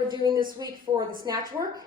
we're doing this week for the snatch work.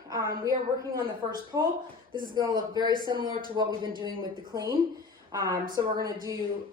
We are working on the first pull. This is going to look very similar to what we've been doing with the clean. So we're going to do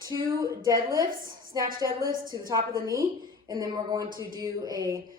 2 deadlifts, snatch deadlifts to the top of the knee, and then we're going to do a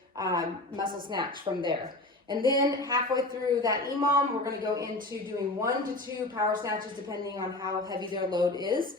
muscle snatch from there. And then halfway through that EMOM, we're going to go into doing 1 to 2 power snatches depending on how heavy their load is.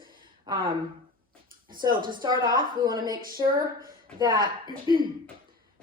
So to start off, we want to make sure that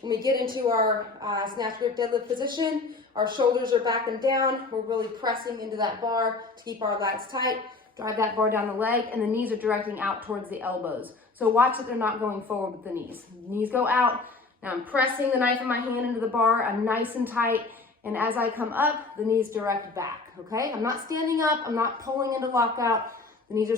when we get into our snatch grip deadlift position, our shoulders are back and down. We're really pressing into that bar to keep our lats tight. Drive that bar down the leg, and the knees are directing out towards the elbows. So watch that they're not going forward with the knees. Knees go out. Now I'm pressing the knife of my hand into the bar. I'm nice and tight. And as I come up, the knees direct back, okay? I'm not standing up. I'm not pulling into lockout. The knees are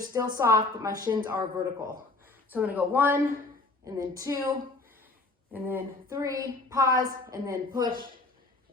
still soft, but my shins are vertical. So I'm gonna go 1, and then 2, and then 3, pause, and then push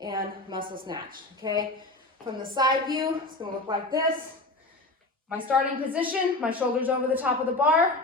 and muscle snatch, okay? From the side view, it's gonna look like this. My starting position, my shoulders over the top of the bar.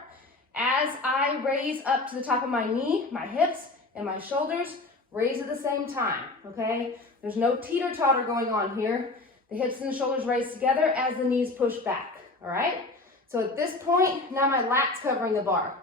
As I raise up to the top of my knee, my hips and my shoulders raise at the same time, okay? There's no teeter-totter going on here. The hips and the shoulders raise together as the knees push back, all right? So at this point, now my lat's covering the bar.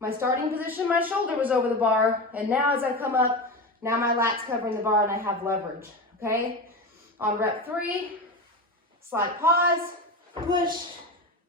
My starting position, my shoulder was over the bar, and now as I come up, now my lat's covering the bar and I have leverage, okay? On rep 3, slight pause, push,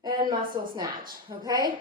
and muscle snatch, okay?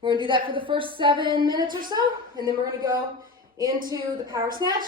We're gonna do that for the first 7 minutes or so, and then we're gonna go into the power snatch,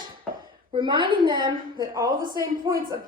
reminding them that all the same points of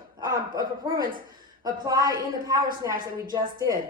performance apply in the power snatch that we just did.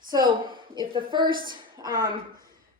So if the first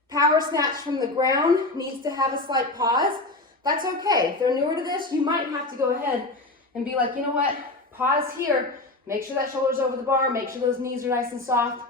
power snatch from the ground needs to have a slight pause, that's okay. If they're newer to this, you might have to go ahead and be like, you know what, pause here, make sure that shoulder's over the bar, make sure those knees are nice and soft,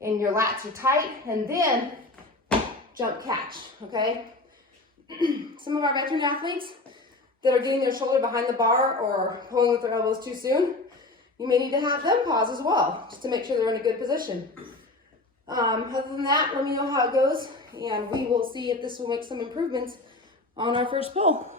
and your lats are tight, and then jump catch, okay? Some of our veteran athletes that are getting their shoulder behind the bar or pulling with their elbows too soon, you may need to have them pause as well, just to make sure they're in a good position. Other than that, let me know how it goes, and we will see if this will make some improvements on our first pull.